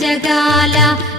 జగాల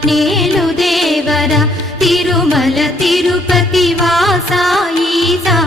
నేలు దేవర తిరుమల తిరుపతి వాసా ఈసా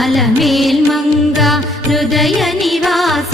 అలమేల్ మంగ హృదయ నివాస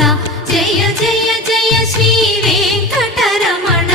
జయ జయ జయ శ్రీ వెంకటరమణ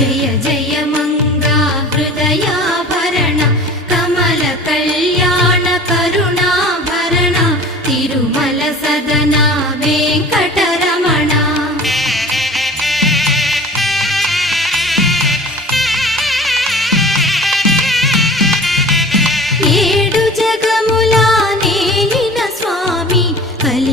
జయ జయ మంగ హృదయాభరణ కమల కళ్యాణ కరుణాభరణ తిరుమల సదనా